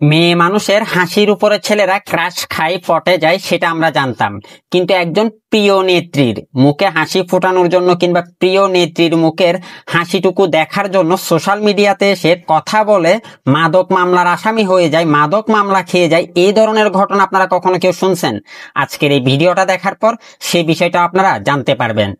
মেয়ে মানুষের হাসির উপরে ছেলেরা ক্রাশ খায়, পটে যায়, সেটা আমরা জানতাম। কিন্তু একজন প্রিয় নেত্রীর মুখে হাসি ফোটানোর জন্য কিংবা প্রিয় নেত্রীর মুখের হাসিটুকু দেখার জন্য সোশ্যাল মিডিয়াতে এসে কথা বলে মাদক মামলার আসামি হয়ে যায়, মাদক মামলা খেয়ে যায়, এই ধরনের ঘটনা আপনারা কখনো কেউ শুনছেন? আজকের এই ভিডিওটা দেখার পর সেই বিষয়টা আপনারা জানতে পারবেন।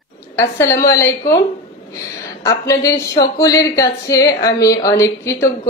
আসসালামু আলাইকুম। আপনাদের সকলের কাছে আমি অনেক কৃতজ্ঞ।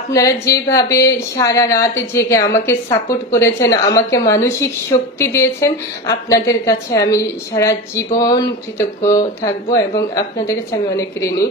আপনারা যেভাবে সারা রাত জেগে আমাকে সাপোর্ট করেছেন, আমাকে মানসিক শক্তি দিয়েছেন, আপনাদের কাছে আমি সারা জীবন কৃতজ্ঞ থাকবো এবং আপনাদের কাছে আমি অনেক ঋণী।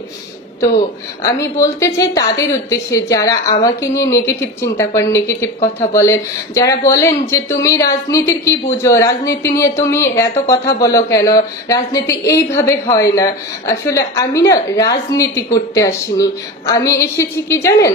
তো আমি বলতে চাই তাদের উদ্দেশ্যে যারা আমাকে নিয়ে নেগেটিভ চিন্তা করেন, নেগেটিভ কথা বলেন, যারা বলেন যে তুমি রাজনীতির কি বুঝো, রাজনীতি নিয়ে তুমি এত কথা বলো কেন, রাজনীতি এইভাবে হয় না। আসলে আমি না রাজনীতি করতে আসিনি, আমি এসেছি কি জানেন,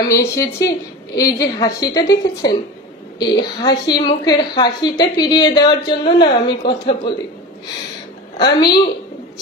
আমি এসেছি এই যে হাসিটা দেখেছেন, এই হাসি মুখের হাসিটা ফিরিয়ে দেওয়ার জন্য না আমি কথা বলি। আমি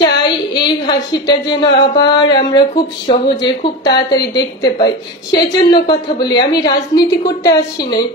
চাই এই হাসিটা যেন আবার আমরা খুব সহজে খুব তাড়াতাড়ি দেখতে পাই, সেজন্য কথা বলি। আমি রাজনীতি করতে আসি নাই।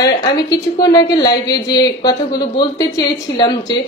আর আমি কিছুক্ষণ আগে লাইভে যে কথাগুলো বলতে চেয়েছিলাম যে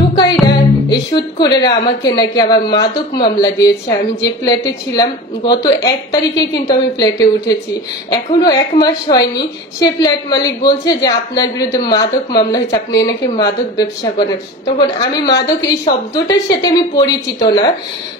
টোকাইরা এই সুদখোরেরা আমাকে নাকি আবার মাদক মামলা দিয়েছে। আমি যে ফ্ল্যাটে ছিলাম গত 1 তারিখে কিন্তু আমি ফ্ল্যাটে উঠেছি, এখনো 1 মাস হয়নি। সে ফ্ল্যাট মালিক বলছে যে আপনার বিরুদ্ধে মাদক মামলা হয়েছে, আপনি নাকি মাদক ব্যবসা করেন। তখন আমি মাদক এই শব্দটার সাথে আমি পরিচিত না,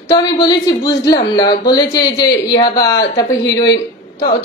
তো আমি বলেছি বুঝলাম না, বলেছে যে ইয়াবা তারপর হিরোইন।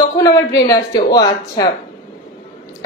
তখন আমার ব্রেন আসছে ও আচ্ছা।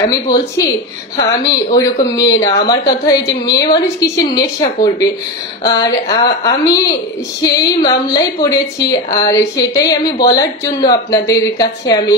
আমি বলছি আমি ওইরকম মেয়ে না, আমার কথা এই যে মেয়ে মানুষ কিসের নেশা করবে। আর আমি সেই মামলায় পড়েছি, আর সেটাই আমি বলার জন্য আপনাদের কাছে আমি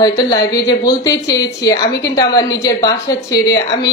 হয়তো লাইভে যে বলতে চেয়েছি। আমি কিন্তু আমার নিজের বাসা ছেড়ে আমি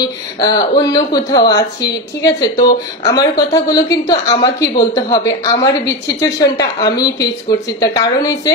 অন্য কোথাও আছি, ঠিক আছে? তো আমার কথাগুলো কিন্তু আমাকেই বলতে হবে, আমার সিচুয়েশনটা আমি ফেস করছি। তার কারণ হচ্ছে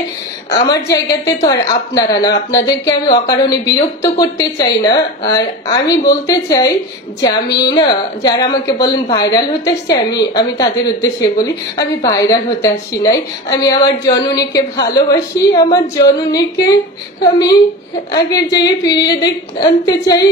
আমার জায়গাতে তো আর আপনারা না, আপনাদেরকে আমি অকারণে বিরক্ত করতে চাই না। আর আমি বলতে চাই যে আমি না, যারা আমাকে বলেন ভাইরাল হতে আসছে, আমি তাদের উদ্দেশ্যে বলি আমি ভাইরাল হতে আসি নাই। আমি আমার জননীকে ভালোবাসি, আমার জননীকে আমি আগের জায়গায় ফিরিয়ে আনতে চাই।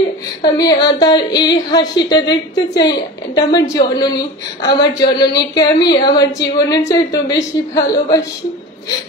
আমি তার এই হাসিটা দেখতে চাই, এটা আমার জননী। আমার জননীকে আমি আমার জীবনের চাইতে বেশি ভালোবাসি।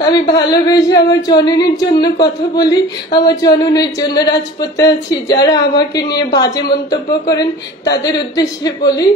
আমি ভালোবেসে আমার জননীর জন্য কথা বলি, আমার জননীর জন্য রাজপথে আছি। যারা আমাকে নিয়ে বাজে মন্তব্য করেন তাদের উদ্দেশ্যে বলি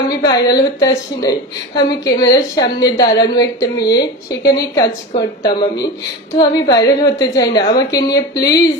আমি ভাইরাল হতে আসি নাই। আমি ক্যামেরার সামনে দাঁড়ানো একটা মেয়ে, সেখানেই কাজ করতাম আমি। তো আমি ভাইরাল হতে চাই না। আমাকে নিয়ে প্লিজ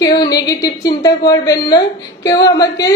কেউ নেগেটিভ চিন্তা করবেন না, কেউ আমাকে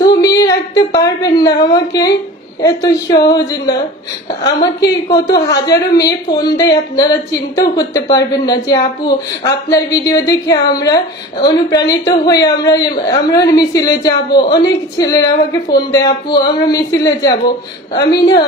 দমিয়ে রাখতে পারবেন না। আমাকে এত সহজ না। আমাকে কত হাজারো মেয়ে ফোন দেয়, আপনারা চিন্তাও করতে পারবেন না যে আপু আপনার ভিডিও দেখে আমরা অনুপ্রাণিত হয়ে আমরা মিছিলে যাব। অনেক ছেলেরা আমাকে ফোন দেয় আপু আমরা মিছিলে যাব। আমি না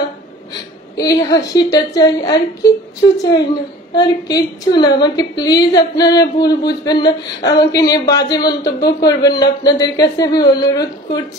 এই হাসিটা চাই, আর কিচ্ছু চাই না, আর কিচ্ছু না। আমাকে প্লিজ আপনারা ভুল বুঝবেন না, আমাকে নিয়ে বাজে মন্তব্য করবেন না, আপনাদের কাছে আমি অনুরোধ করছি।